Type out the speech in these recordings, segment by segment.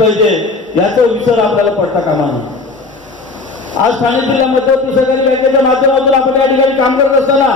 पाहिजे याचा विसर आपल्याला पडता कामा नये। आज ठाणे जिल्हा मध्यवर्ती सहकारी बँकेच्या माध्यमातून आपण या ठिकाणी काम करत असताना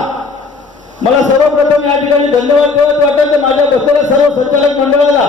मला सर्वप्रथम या ठिकाणी धन्यवाद देत वाटत की माझ्या बसलेल्या सर्व संचालक मंडळाला,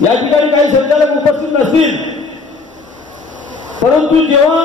या ठिकाणी काही संचालक उपस्थित नसतील परंतु जेव्हा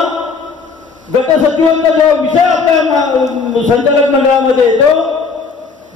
गटसचिवांचा जेव्हा विषय आपल्या संचालक मंडळामध्ये येतो,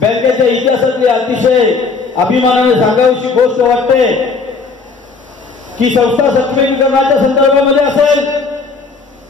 बँकेच्या इतिहासातली अतिशय अभिमानाने सांगावीशी गोष्ट वाटते की संस्था सक्षमीकरणाच्या संदर्भामध्ये असेल,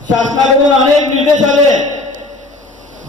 शासनाकडून अनेक निर्देश आले।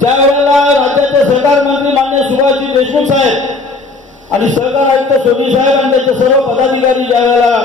ज्या वेळेला राज्याचे सहकार मंत्री माननीय सुभाषजी देशमुख साहेब आणि सहकार आयुक्त सोनी साहेब आणि त्यांचे सर्व पदाधिकारी ज्या वेळेला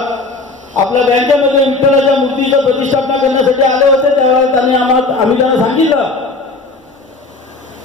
आपल्या बँकेमध्ये विठ्ठलाच्या मूर्तीची प्रतिष्ठापना करण्यासाठी आले होते, त्यावेळेला आम्ही त्यांना सांगितलं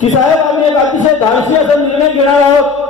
की साहेब आम्ही एक अतिशय धाडसी असा निर्णय घेणार आहोत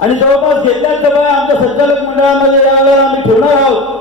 आणि जवळपास घेतल्याच जवळ आमच्या संचालक मंडळामध्ये यावेळेला आम्ही ठेवणार आहोत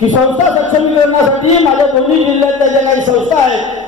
की संस्था सक्षमीकरणासाठी माझ्या दोन्ही जिल्ह्यातल्या ज्या काही संस्था आहेत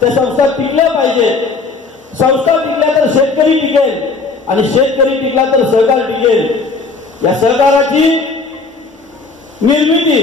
त्या संस्था टिकल्या पाहिजेत। संस्था टिकल्या तर शेतकरी टिकेल आणि शेतकरी टिकला तर सहकार टिकेल। या सहकाराची निर्मिती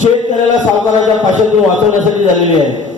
शेतकऱ्याला सावकाराच्या पाशातून वाचवण्यासाठी झालेली आहे।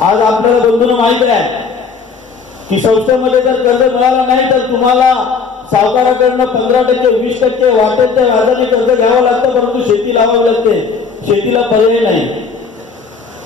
आज आपल्याला बंधूंना माहित आहे की संस्थेमध्ये जर कर्ज मिळालं नाही तर तुम्हाला सावकाराकडनं 15%, 20% वाटेल त्या व्याजाने कर्ज घ्यावं लागतं, परंतु शेती लावावी लागते, शेतीला पर्याय नाही।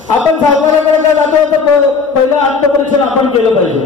आपण सावकाराकडे जर जातो तर पहिलं आत्मपरीक्षण आपण केलं पाहिजे।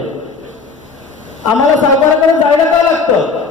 आम्हाला सावकाराकडे जायला का लागतं?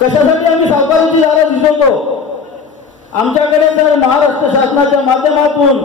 कशासाठी आम्ही सावकाराची दारं भिजवतो? आमच्याकडे जर महाराष्ट्र शासनाच्या माध्यमातून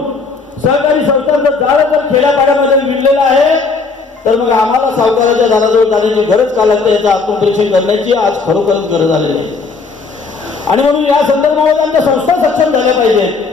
सहकारी संस्थांचं जाळं जर खेड्यापाड्यामध्ये विणलेलं आहे तर मग आम्हाला सावकाराच्या दाराजवळ जाण्याची गरज का लागते याचं आत्मपरीक्षण करण्याची आज खरोखरच गरज आलेली आहे। आणि म्हणून या संदर्भामध्ये आमच्या संस्था सक्षम झाल्या पाहिजेत।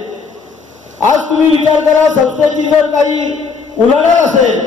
आज तुम्ही विचार करा, संस्थेची जर काही उलाढाल असेल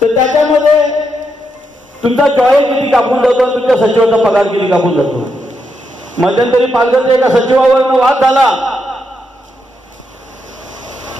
तर त्याच्यामध्ये तुमचा जॉय किती कापून जातो, तुमच्या सचिवाचा पगार किती कापून जातो। मध्यंतरी पालघरच्या एका सचिवावरनं वाद झाला,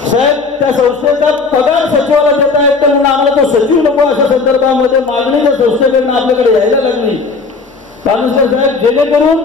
साहेब त्या संस्थेचा पगार सचिवाला देता येत तर म्हणून आम्हाला तो सचिव नको अशा संदर्भामध्ये मागणी त्या संस्थेकडनं आपल्याकडे यायला लागली। पालघर साहेब जेणेकरून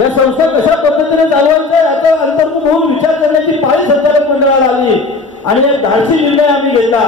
या संस्था कशा पद्धतीने चालवायच्या याचा अंतर्मुख होऊन विचार करण्याची पाळी संचालक मंडळाला आली आणि एक धाडसी निर्णय आम्ही घेतला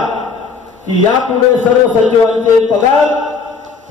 की यापुढे सर्व सचिवांचे पगार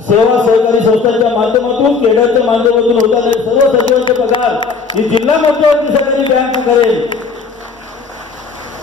सेवा सहकारी संस्थांच्या माध्यमातून, केंद्राच्या माध्यमातून होतात, सर्व सचिवांचे पगार ही जिल्हा मध्यवर्ती सहकारी बँक करेल।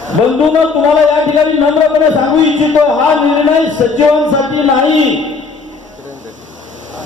बंधूंनो, तुम्हाला या ठिकाणी नम्रपणे सांगू इच्छितो, हा निर्णय सचिवांसाठी नाही,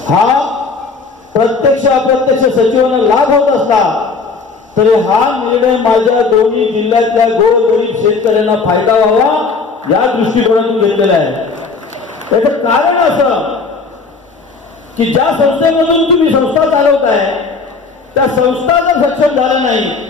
हा प्रत्यक्ष अप्रत्यक्ष सचिवांना लाभ होत असला तरी हा निर्णय माझ्या दोन्ही जिल्ह्यातल्या गोरगरीब शेतकऱ्यांना फायदा व्हावा या दृष्टिकोनातून घेतलेला आहे। याचं कारण असं की ज्या संस्थेमधून तुम्ही संस्था चालवताय त्या संस्था जर सक्षम झाल्या नाही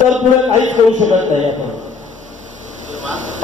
तर पुढे काहीच करू शकत नाही आपण।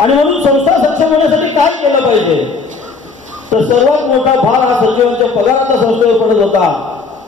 आणि म्हणून संस्था सक्षम होण्यासाठी काय केलं पाहिजे तर सर्वात मोठा भार हा सचिवांच्या पगाराचा संस्थेवर पडत होता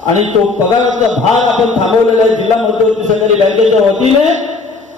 आणि तो पगाराचा भार आपण थांबवलेला आहे जिल्हा मध्यवर्ती सहकारी बँकेच्या वतीने।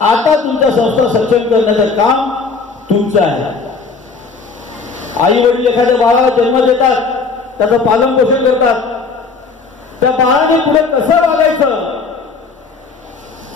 आता तुमच्या संस्था सक्षम करण्याचं काम तुमचं आहे। आई वडील एखाद्या बाळाला जन्म देतात, त्याचं पालन पोषण करतात, त्या बाळाने पुढे कसं वागायचं,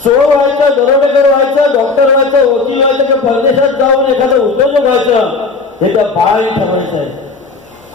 चोर व्हायचं, दरोडेखोर व्हायचं, डॉक्टर व्हायचं, वकील व्हायचं की परदेशात जाऊन एखादं उद्योजक व्हायचं हे त्या बाळाने ठरवायचं आहे।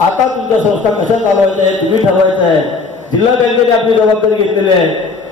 आता तुमच्या संस्था कशा चालवायच्या आहे तुम्ही ठरवायचं आहे। जिल्हा बँकेने आपली जबाबदारी घेतलेली आहे,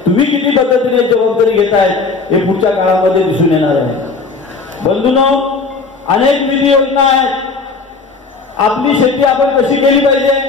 तुम्ही किती पद्धतीने जबाबदारी घेताय हे पुढच्या काळामध्ये दिसून येणार आहे। बंधूंनो, अनेक विधी योजना आहेत। आपली शेती आपण कशी केली पाहिजे,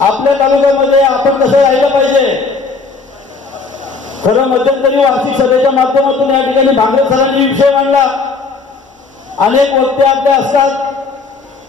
आपल्या तालुक्यामध्ये आपण कसं राहिलं पाहिजे। खरं मध्यंतरी वार्षिक सभेच्या माध्यमातून या ठिकाणी भांगरे सरांनी विषय मांडला। अनेक वक्ते आपले असतात,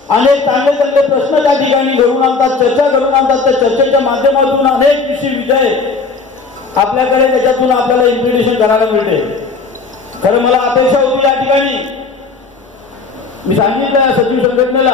अनेक चांगले चांगले प्रश्न त्या ठिकाणी घडून आणतात, चर्चा घडून आणतात। त्या चर्चेच्या माध्यमातून अनेक विषय आपल्याकडे त्याच्यातून आपल्याला इन्व्हिटेशन करायला मिळते। खरं मला अपेक्षा होती या ठिकाणी, मी सांगितलं सचिव संघटनेला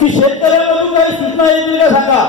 की शेतकऱ्यांमधून काही सूचना येतील का सांगा।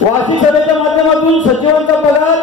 वार्षिक सभेच्या माध्यमातून सचिवांचा पगार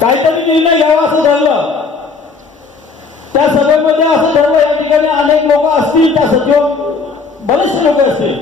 काहीतरी निर्णय घ्यावा असं ठरलं। त्या सभेमध्ये असं ठरलं, या ठिकाणी अनेक लोक असतील त्या सचिव बरेचसे लोक असतील,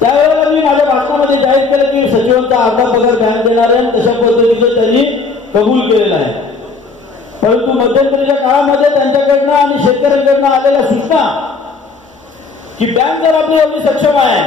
त्यावेळेला मी माझ्या भाषणामध्ये जाहीर केलं की सचिवांचा अर्धा पगार बँक देणार आहे, तशा पद्धतीचं त्यांनी कबूल केलेलं आहे. परंतु मध्यंतरीच्या काळामध्ये त्यांच्याकडनं आणि शेतकऱ्यांकडनं आलेल्या सूचना की बँक जर आपली एवढी सक्षम आहे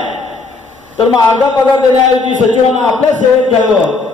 तर मग अर्धा पगार देण्याऐवजी सचिवांना आपल्या सेवेत घ्यावं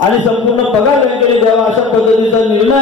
आणि संपूर्ण पगार बँकेने द्यावा, अशा पद्धतीचा निर्णय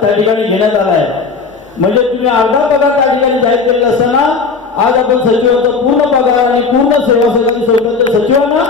त्या ठिकाणी घेण्यात आला आहे. म्हणजे तुम्ही अर्धा पगार त्या ठिकाणी जाहीर केलेला असताना आज आपण सचिवांचा पूर्ण पगार आणि पूर्ण सेवा सहकारी संस्थांच्या सचिवांना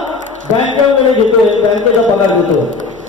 बँकेकडे घेतोय, बँकेचा पगार घेतो.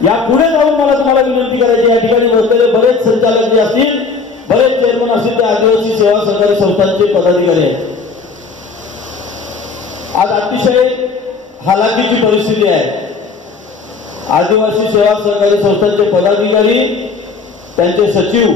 या पुढे जाऊन मला तुम्हाला विनंती करायची, या ठिकाणी बसलेले बरेच संचालक जे असतील, बरेच चेअरमन असतील, ते आदिवासी सेवा सहकारी संस्थांचे पदाधिकारी आहेत. आज अतिशय हालाकीची परिस्थिती आहे. आदिवासी सेवा सहकारी संस्थांचे पदाधिकारी, त्यांचे सचिव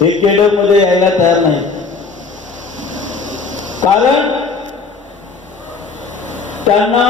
हे केडरमध्ये यायला तयार नाही. कारण त्यांना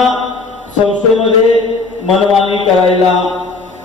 संस्थेमध्ये मनमानी करायला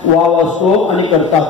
वाव असतो आणि करतात.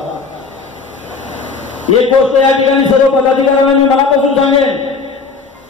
एक गोष्ट या ठिकाणी सर्व पदाधिकाऱ्यांना मी मनापासून सांगेन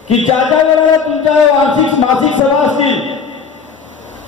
की ज्या वेळेला तुमच्या मासिक सभा असतील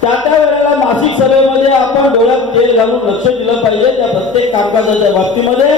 त्या वेळेला मासिक सभेमध्ये आपण डोळ्यात तेल घालून लक्ष दिलं पाहिजे. त्या प्रत्येक कामकाजाच्या बाबतीमध्ये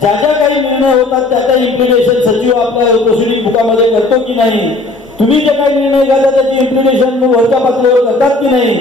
ज्या काही निर्णय होतात त्याचा इम्प्लिमेंटेशन सचिव आपल्या प्रोसिडिंग बुकामध्ये करतो की नाही, तुम्ही जे काही निर्णय घेता त्याची इम्प्लिमेंटेशन वरच्या पातळीवर करतात की नाही,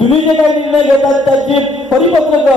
तुम्ही जे काही निर्णय घेतात त्याची परिपत्रक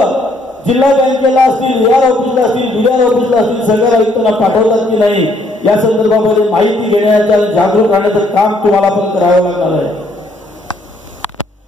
जिल्हा बँकेला असतील, AR ऑफिसला असतील, BDR ऑफिसला असतील, सरकार आयुक्तांना पाठवतात की नाही, या संदर्भामध्ये माहिती घेण्याचं जागरूक राहण्याचं काम तुम्हाला पण करावं लागणार आहे.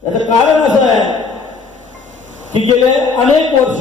याचं कारण असं आहे की गेले अनेक वर्ष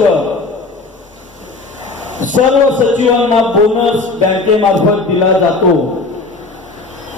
सर्व सचिवांना बोनस बँकेमार्फत दिला जातो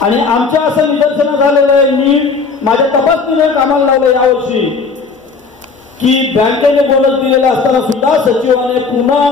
आणि आमच्या असं निदर्शनास आलेलं आहे, मी माझ्या तपासणीने कामाला लावलं यावर्षी की बँकेने बोनस दिलेला असताना सुद्धा सचिवाने पुन्हा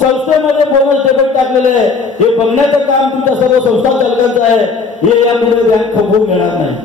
संस्थेमध्ये बोनस डेबिट टाकलेले आहे. हे बघण्याचं काम तुमच्या सर्व संस्था चालकांचं आहे. हे यापुढे बँक खपवून घेणार नाही.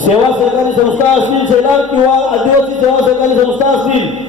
सेवा सहकारी संस्था असतील, सेलार किंवा आदिवासी सेवा सहकारी संस्था असतील,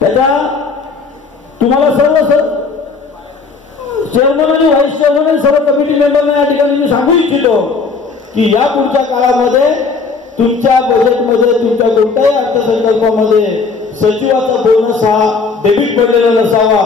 त्याच्या तुम्हाला सर्व चेअरमन आणि व्हाईस चेअरमन आणि सर्व कमिटी मेंबरना या ठिकाणी मी सांगू इच्छितो की या पुढच्या काळामध्ये तुमच्या बजेटमध्ये, तुमच्या कोणत्याही अर्थसंकल्पामध्ये सचिवाचा बोनस हा डेबिट पडलेला नसावा,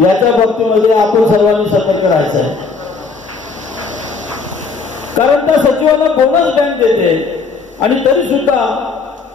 याच्या बाबतीमध्ये आपण सर्वांनी सतर्क राहायचं आहे. कारण त्या सचिवाला बोनस बँक देते आणि तरी सुद्धा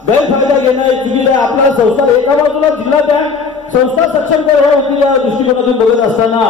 गैरफायदा घेणं हे चुकीचं आहे. आपला संस्था एका बाजूला जिल्हा बँक संस्था सक्षम करण्या होती या दृष्टिकोनातून बघत असताना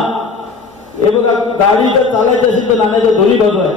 हे बघा, गाडी जर चालायची असेल तर नाण्याच्या दोन्ही बाजू आहे.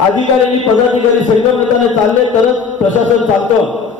अधिकारी आणि पदाधिकारी संगमताने चालले तरच प्रशासन चालतं.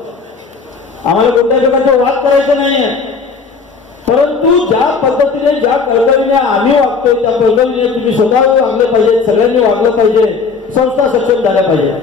आम्हाला कोणत्याही प्रकारचा वाद करायचा नाहीये, परंतु ज्या पद्धतीने ज्या कळकळीने आम्ही वागतोय त्या पद्धतीने तुम्ही स्वतः वागले पाहिजे, सगळ्यांनी वागलं पाहिजे, संस्था सक्षम झाल्या पाहिजे.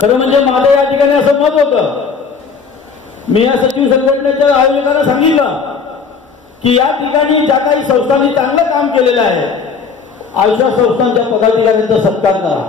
खरं म्हणजे माझं या ठिकाणी असं मत होतं, मी या सचिव संघटनेच्या आयोजकांना सांगितलं की या ठिकाणी ज्या काही संस्थांनी चांगलं काम केलेलं आहे अशा संस्थांच्या पदाधिकाऱ्यांचा सत्कार करा.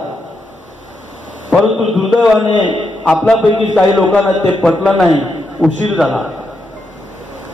परंतु दुर्दैवाने आपल्यापैकी काही लोकांना ते पटलं नाही, उशीर झाला.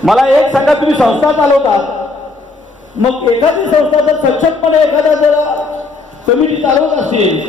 मला एक सांगा, तुम्ही संस्था चालवतात, मग एखादी संस्था जर सक्षमपणे एखादा जर कमिटी चालवत असतील,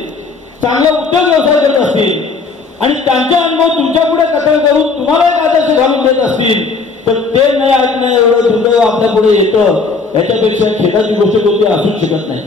चांगला उद्योग व्यवसाय करत असतील आणि त्यांचे अनुभव तुमच्या पुढे कथन करून तुम्हाला एक आदर्श घालून देत असतील तर ते नाही ऐकणं एवढं दुर्दैव आपल्या पुढे येतं. याच्यापेक्षा खेदाची गोष्ट कोणती असूच शकत नाही.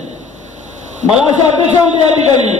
मला अशी अपेक्षा होती या ठिकाणी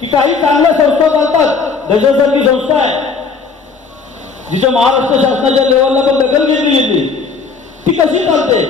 की काही चांगल्या संस्था चालतात, दर्शनसारखी संस्था आहे जिच्या महाराष्ट्र शासनाच्या लेवलला पण दखल घेतली, ती कशी चालते,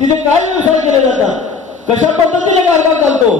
तिथे काय व्यवसाय केले जातात, कशा पद्धतीने कारभार चालतो,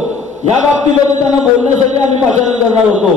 या बाबतीमध्ये त्यांना बोलण्यासाठी आम्ही पाचारण करणार होतो.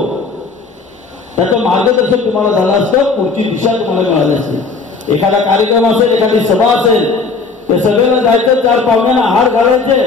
त्याचं मार्गदर्शन तुम्हाला झालं असतं, पुढची दिशा तुम्हाला मिळाली असते. एखादा कार्यक्रम असेल, एखादी सभा असेल, त्या सभेला जायचं, 4 पाहुण्यांना हार घालायचे,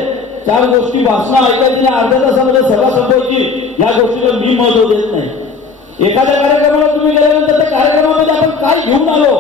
4 गोष्टी भाषणं ऐकायची, अर्ध्या तासामध्ये सभा संपवायची, या गोष्टीला मी महत्व देत नाही. एखाद्या कार्यक्रमाला तुम्ही गेल्यानंतर त्या कार्यक्रमामध्ये आपण काय घेऊन आलो,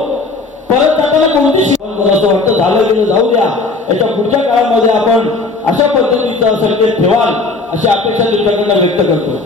परत जाताना कोणती शिकवण असं वाटतं, झालं गेलं जाऊ द्या, याच्या पुढच्या काळामध्ये आपण अशा पद्धतीचा संकेत ठेवाल अशी अपेक्षा तुमच्याकडनं व्यक्त करतो.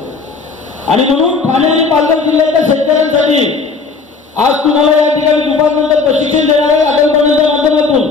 आणि म्हणून ठाणे आणि पालघर जिल्ह्याच्या शेतकऱ्यांसाठी आज तुम्हाला या ठिकाणी दुपारनंतर प्रशिक्षण देणार आहे अटलपणाच्या माध्यमातून.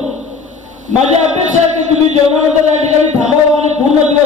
माझी अपेक्षा आहे की तुम्ही जेवणानंतर या ठिकाणी थांबावं आणि पूर्ण दिवस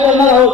काय करणार आहोत,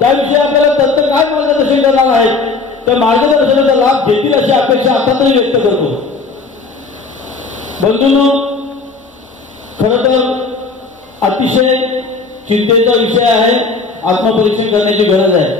त्याविषयी आपल्याला तत्त्व काय मार्गदर्शन करणार आहेत, त्या मार्गदर्शनाचा लाभ घेतील अशी अपेक्षा आता तरी व्यक्त करतो. बंधूंनो, खरं तर अतिशय चिंतेचा विषय आहे. आत्मपरीक्षण करण्याची गरज आहे.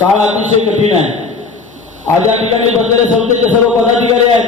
काळ अतिशय कठीण आहे. आज या ठिकाणी बसलेले संस्थेचे सर्व पदाधिकारी आहेत.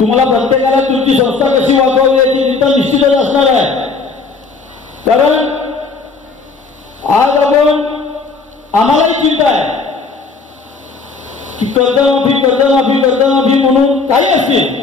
तुम्हाला प्रत्येकाला तुमची संस्था कशी वाचवावी याची चिंता निश्चितच असणार आहे. कारण आज आम्हालाही चिंता आहे की कर्जमाफी म्हणून काही असतील.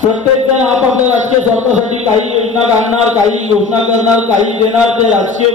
प्रत्येक जण आपापल्या राजकीय स्वार्थासाठी काही योजना काढणार, काही घोषणा करणार, काही देणार. ती राजकीय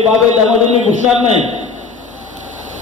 बाब आहे, त्यामध्ये मी घुसणार नाही.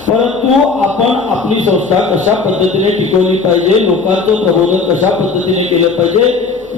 परंतु आपण आपली संस्था कशा पद्धतीने टिकवली पाहिजे, लोकांचं प्रबोधन कशा पद्धतीने केलं पाहिजे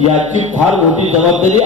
याची फार मोठी जबाबदारी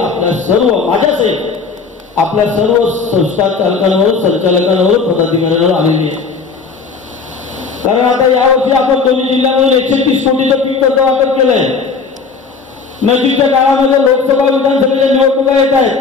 आपल्या सर्व संस्था चालकांवर, संचालकांवर, पदाधिकाऱ्यांवर आलेली आहे. कारण आता यावर्षी आपण दोन्ही जिल्ह्यांमध्ये 130 कोटीचं पीक कर्ज वाटप केलंय. नजीकच्या काळामध्ये लोकसभा विधानसभेच्या निवडणुका येत आहेत.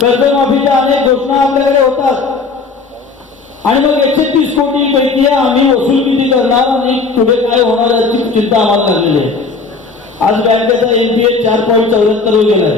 कर्जमाफीच्या अनेक घोषणा आपल्याकडे होतात आणि मग 130 कोटी पैकी आम्ही वसूल किती करणार आणि पुढे काय होणार याची चिंता आम्हाला लागलेली आहे. आज बँकेचा एनपीए 4.74 वर गेलाय.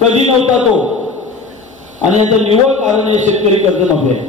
कधी नव्हता तो. आणि याचं निव्वळ कारण हे शेतकरी कर्जमाफी आहे.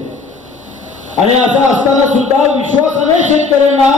आणि असं असताना सुद्धा विश्वासाने शेतकऱ्यांना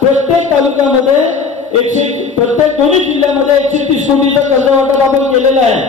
प्रत्येक तालुक्यामध्ये प्रत्येक दोन्ही जिल्ह्यामध्ये 130 कोटीचं कर्ज वाटप आपण केलेलं आहे.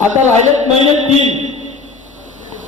आता राहिलेत महिने 3.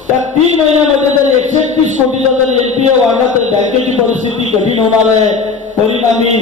त्या 3 महिन्यामध्ये जर 130 कोटीचा जर एनपीए वाढला तर बँकेची परिस्थिती कठीण होणार आहे. परिणामी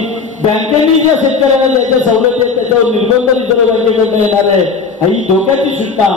बँकेनी ज्या शेतकऱ्यांना ज्याच्या सवलती आहेत त्याच्यावर निर्बंध रिझर्व्ह बँकेकडून येणार आहे. ही धोक्याची सूचना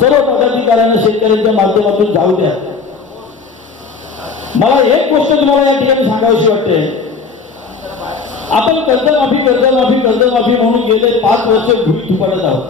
सर्व पदाधिकाऱ्यांना शेतकऱ्यांच्या माध्यमातून जाऊ द्या. मला एक गोष्ट तुम्हाला या ठिकाणी सांगावीशी वाटते. आपण कर्जमाफी म्हणून गेले 5 वर्ष भुई थुपारत आहोत.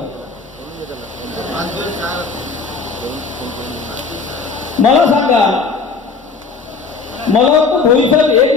मला सांगा, मला वाटतं भोईसाहेब 1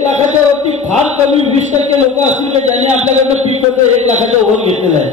लाखाच्या वरती फार कमी 20% लोक असतील की ज्यांनी आपल्याकडनं पीक कर्ज 1 लाखाच्या वर घेतलेलं आहे.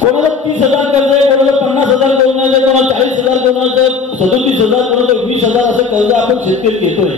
कोणाला 30,000 कर्ज आहे, कोणाला 50,000 कर्ज आहे, कोणाला 40,000, कोणाला 37,000, कोणाला 20,000 असं कर्ज आपण शेतकरी घेतोय.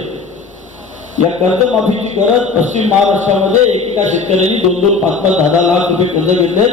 या कर्जमाफीची गरज पश्चिम महाराष्ट्रामध्ये एकेका शेतकऱ्यांनी 2-2, 5-5, 10-10 लाख रुपये कर्ज घेतले.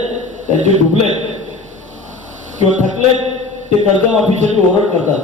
त्यांचे डुबले किंवा थकले. ते कर्जमाफीसाठी ओरड करतात.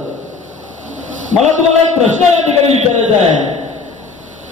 मला तुम्हाला एक प्रश्न या ठिकाणी विचारायचा आहे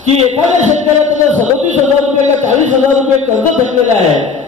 की एखाद्या शेतकऱ्याचं जर 37,000 रुपये का 40,000 रुपये कर्ज थकलेलं आहे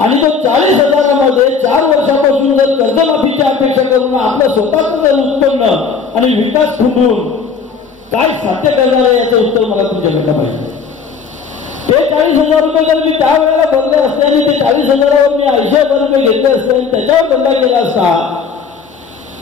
आणि तो 40,000मध्ये 4 वर्षापासून जर कर्जमाफीची अपेक्षा करून आपलं स्वतःचं जर उत्पन्न आणि विकास खुंटून काय साध्य करणार आहे याचं उत्तर मला तुमच्याकडनं पाहिजे. ते 40,000 रुपये जर मी त्यावेळेला भरले असते आणि ते 40,000वर मी 80,000 रुपये घेतले असते आणि त्याच्यावर धंदा केला असता.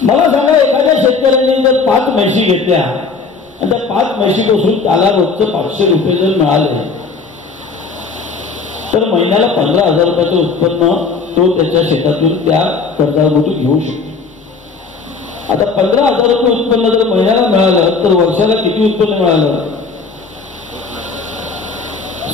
मला सांगा, एखाद्या शेतकऱ्यांनी जर 5 म्हशी घेतल्या आणि त्या 5 म्हशीपासून त्याला रोजचं 500 रुपये जर मिळाले तर महिन्याला 15,000 रुपयाचं उत्पन्न तो त्याच्या शेतातून त्या कर्जामधून घेऊ शकतो. आता 15,000 रुपये उत्पन्न जर महिन्याला मिळालं तर वर्षाला किती उत्पन्न मिळालं?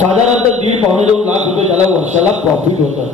साधारणतः 1.5-2 लाख रुपये त्याला वर्षाला प्रॉफिट होतं.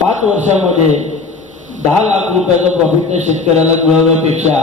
5 वर्षामध्ये 10 लाख रुपयाचं प्रॉफिट त्या शेतकऱ्याला मिळवण्यापेक्षा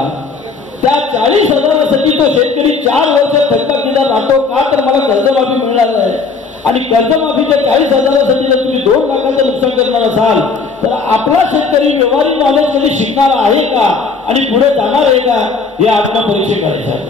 त्या 40,000साठी तो शेतकरी 4 वर्ष थकबाकीदार राहतो. का तर मला कर्जमाफी मिळणार आहे. आणि कर्जमाफीच्या 40,000साठी जर तुम्ही 2 लाखाचं नुकसान करणार असाल तर आपला शेतकरी व्यवहारिक नॉलेज कधी शिकणार आहे का आणि पुढे जाणार आहे का हे आत्मपरीक्षण करायचं आहे.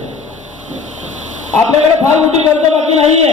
आपल्याकडे फार मोठी कर्जमाफी नाहीये.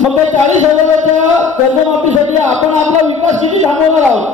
मग त्या 40,000च्या कर्जमाफीसाठी आपण आपला विकास किती थांबवणार आहोत?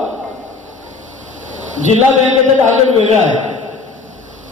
जिल्हा बँकेचं टार्गेट वेगळं आहे.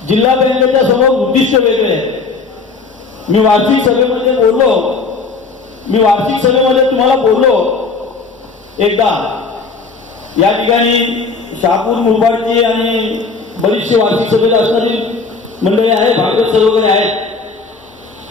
जिल्हा बँकेच्या समोर उद्दिष्ट वेगळे आहे. मी वार्षिक सभेमध्ये तुम्हाला बोललो एकदा. या ठिकाणी शहापूर, मुरबाडची आणि बरीचशी वार्षिक सभेला असणारी मंडळी आहे, भागवत सर वगैरे आहेत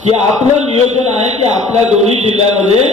की आपलं नियोजन आहे की आपल्या दोन्ही जिल्ह्यामध्ये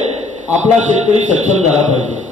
आपला शेतकरी सक्षम झाला पाहिजे.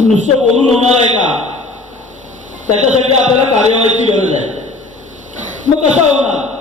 नुसतं बोलून होणार आहे का? त्याच्यासाठी आपल्याला कार्यवाहीची गरज आहे. मग कसा होणार?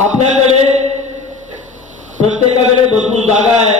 आपल्याकडे प्रत्येकाकडे भरपूर जागा आहे.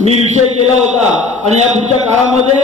मी विषय केला होता आणि या पुढच्या काळामध्ये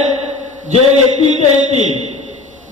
जे येतील ते येतील,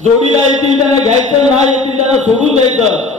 जोडीला येतील त्यांना घ्यायचं, नाही येतील त्यांना सोडून द्यायचं.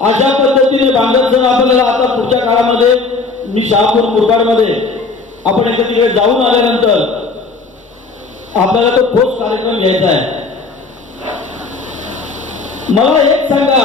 अशा पद्धतीने बांधकाम आपल्याला आता पुढच्या काळामध्ये मी शहापूर मुरबाडमध्ये आपण एका तिकडे जाऊन आल्यानंतर आपल्याला तो ठोस कार्यक्रम घ्यायचा आहे. मला एक सांगा,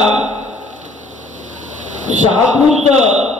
शहापूरचं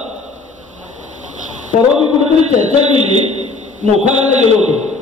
परवा मी कुठेतरी चर्चा केली, मोखाड्याला गेलो होतो.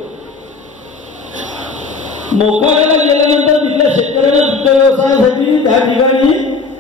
मोखाड्याला गेल्यानंतर तिथल्या शेतकऱ्यांना दुग्ध व्यवसायासाठी त्या ठिकाणी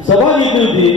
सभा घेतली होती.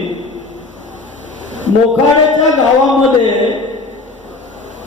मोखाड्याच्या गावामध्ये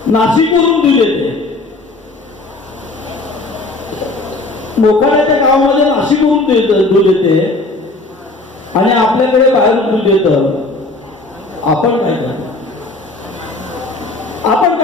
नाशिकवरून दूध येते. मोखाड्याच्या गावामध्ये नाशिकवरून दूध येते आणि आपल्याकडे बाहेरून दूध येतं. आपण काय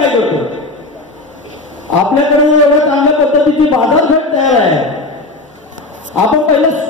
करतो? आपल्याकडे एवढ्या चांगल्या पद्धतीची बाजारपेठ तयार आहे. आपण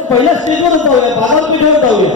पहिल्या स्टेजवर जाऊया, बाजारपेठेवर जाऊया.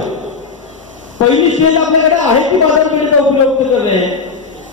पहिली स्टेज आपल्याकडे आहे की बाजारपेठेचा उपयोग करणे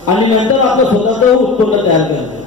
आणि नंतर आपलं स्वतःचं उत्पन्न तयार करणे.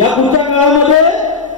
या पुढच्या काळामध्ये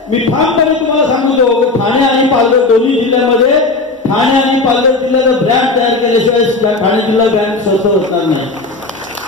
मी ठामपणे तुम्हाला सांगतो की ठाणे आणि पालघर दोन्ही जिल्ह्यामध्ये, ठाणे आणि पालघर जिल्ह्याचा ब्रँड तयार केल्याशिवाय ठाणे जिल्हा ब्रँड सरसर असणार नाही.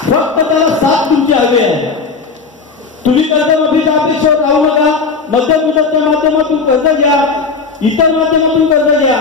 फक्त त्याला साथ तुमची हवी आहे. तुम्ही कर्जमाफीच्या अपेक्षेवर राहू नका. मध्यम मुदतच्या माध्यमातून कर्ज घ्या, इतर माध्यमातून कर्ज घ्या.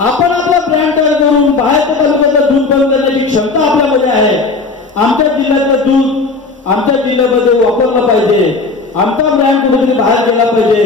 आपण आपला ब्रँड तयार करून बाहेरच्या तालुक्याचं दूध बंद करण्याची क्षमता आपल्यामध्ये आहे. आमच्या जिल्ह्यातलं दूध आमच्या जिल्ह्यामध्ये वापरलं पाहिजे. आमचा ब्रँड कुठेतरी बाहेर गेला पाहिजे.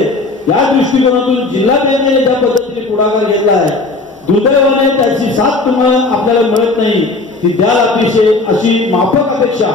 या दृष्टिकोनातून जिल्हा बँकेने ज्या पद्धतीने पुढाकार घेतला आहे, दुर्दैवाने त्याची साथ तुम्हाला आपल्याला मिळत नाही. ती द्याल अतिशय अशी माफक अपेक्षा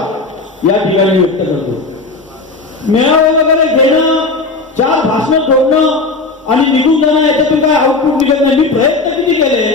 या ठिकाणी व्यक्त करतो. मेळावे वगैरे घेणं, 4 भाषणं सोडणं आणि निघून जाणं, याच्यातून काय आउटपुट निघत नाही. मी प्रयत्न किती केले,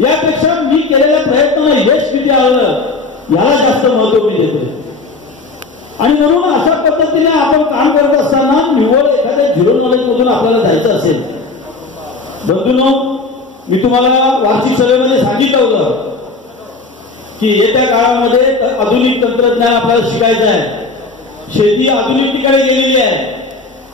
यापेक्षा मी केलेल्या प्रयत्नाला यश किती आलं याला जास्त महत्व मी देतो. आणि म्हणून अशा पद्धतीने आपण काम करत असताना निव्वळ एखाद्या झिरो नॉलेज मधून आपल्याला जायचं असेल, बंधूंनो, मी तुम्हाला वार्षिक सभेमध्ये सांगितलं होतं की येत्या काळामध्ये आधुनिक तंत्रज्ञान आपल्याला शिकायचं आहे. शेती आधुनिक ठिकाणी गेलेली आहे.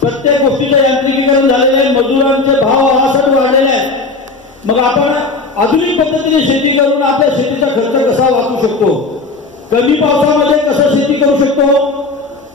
प्रत्येक गोष्टीचं यांत्रिकीकरण झालेलं आहे. मजुरांचे भाव आरासट वाढलेले आहेत. मग आपण आधुनिक पद्धतीने शेती करून आपल्या शेतीचा खर्च कसा वाचू शकतो, कमी पावसामध्ये कसं शेती करू शकतो,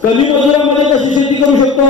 कमी मजुरामध्ये कशी शेती करू शकतो,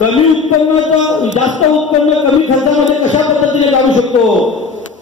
कमी उत्पन्नाचं जास्त उत्पन्न कमी खर्चामध्ये कशा पद्धतीने काढू शकतो,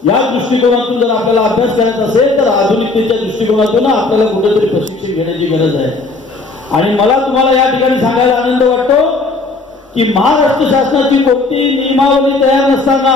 या दृष्टिकोनातून जर आपल्याला अभ्यास करायचा असेल तर आधुनिकतेच्या दृष्टिकोनातून आपल्याला कुठेतरी प्रशिक्षण घेण्याची गरज आहे. आणि मला तुम्हाला या ठिकाणी सांगायला आनंद वाटतो की महाराष्ट्र शासनाची कोणती नियमावली तयार नसताना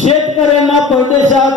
शेतकऱ्यांना परदेशात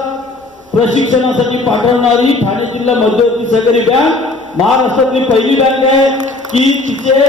प्रशिक्षणासाठी पाठवणारी ठाणे जिल्हा मध्यवर्ती सहकारी बँक महाराष्ट्रातली पहिली बँक आहे की तिचे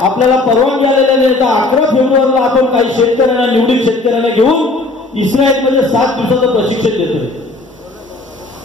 आपल्याला परवानगी आलेल्या नाही. 11 फेब्रुवारीला आपण काही शेतकऱ्यांना, निवडीत शेतकऱ्यांना घेऊन इस्रायलमध्ये 7 दिवसाचं प्रशिक्षण देतोय.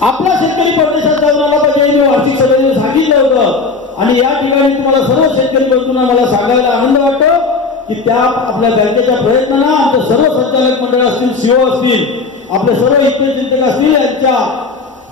आपला शेतकरी परदेशात जाऊन आला पाहिजे, मी वार्षिक सभेने सांगितलं होतं. आणि या ठिकाणी तुम्हाला सर्व शेतकरी बंधूंना मला सांगायला आनंद वाटतो की त्या आपल्या बँकेच्या प्रयत्नांना आमचे सर्व संचालक मंडळ असतील, सीओ असतील, आपले सर्व इतर चिंतक असतील, यांच्या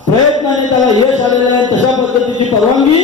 प्रयत्नाने त्याला यश आलेलं आहे. तशा पद्धतीची परवानगी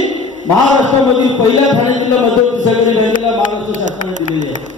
महाराष्ट्रामधील पहिल्या ठाणे जिल्हा मध्यवर्ती सहकारी बँकेला महाराष्ट्र शासनाने दिलेली आहे.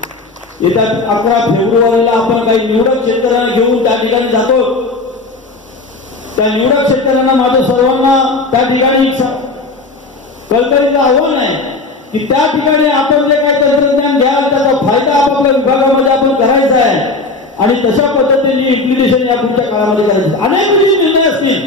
येत्या 11 फेब्रुवारीला आपण काही निवडक शेतकऱ्यांना घेऊन त्या ठिकाणी जातो. त्या निवडक शेतकऱ्यांना माझ्या सर्वांना त्या ठिकाणी कळकळीचं आव्हान आहे की त्या ठिकाणी आपण जे काही तंत्रज्ञान घ्याल त्याचा फायदा आपापल्या विभागामध्ये आपण करायचा आहे आणि तशा पद्धतीने इम्प्लिमेंटेशन या पुढच्या काळामध्ये करायचं. अनेक निर्णय असतील,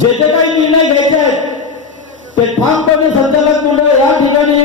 जे जे काही निर्णय घ्यायचे आहेत ते ठामपणे संचालक मंडळ या ठिकाणी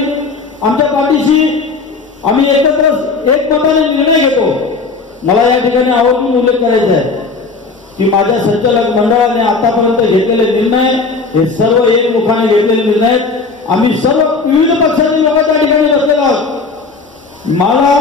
आमच्या पाठीशी आम्ही एकमताने निर्णय घेतो. मला या ठिकाणी आवर्जून उल्लेख करायचा आहे की माझ्या संचालक मंडळाने आतापर्यंत घेतलेले निर्णय हे सर्व एकमुखाने घेतलेले निर्णय आहेत. आम्ही सर्व विविध पक्षाचे लोक त्या ठिकाणी बसलेलो आहोत. मला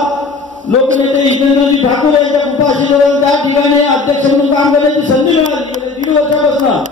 लोकनेते इंद्रजी ठाकूर यांच्या कृपाआशीर्वादाने त्या ठिकाणी अध्यक्ष म्हणून काम करण्याची संधी मिळाली. 1.5 वर्षापासून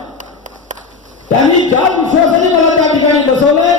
त्यांनी ज्या विश्वासाने मला त्या ठिकाणी बसवलंय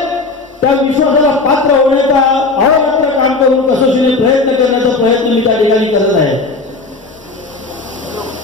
त्या विश्वासाला पात्र होण्याचा अहोरात्र काम करून कसोशीने प्रयत्न करण्याचा प्रयत्न मी त्या ठिकाणी करत आहे.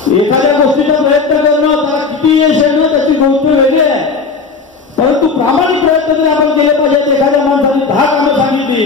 एखाद्या गोष्टीचा प्रयत्न करणं, त्याला किती यश येणं त्याची गोष्ट वेगळी आहे, परंतु प्रामाणिक प्रयत्न जर आपण केले पाहिजेत. एखाद्या माणसाने 10 कामं सांगितली,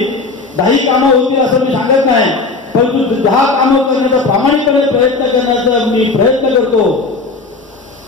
10 कामं होतील असं मी सांगत नाही, परंतु 10 कामं करण्याचा प्रामाणिकपणे प्रयत्न करण्याचा मी प्रयत्न करतो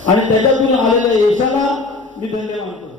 आणि त्याच्यातून आलेल्या यशाला मी धन्यवाद मानतो.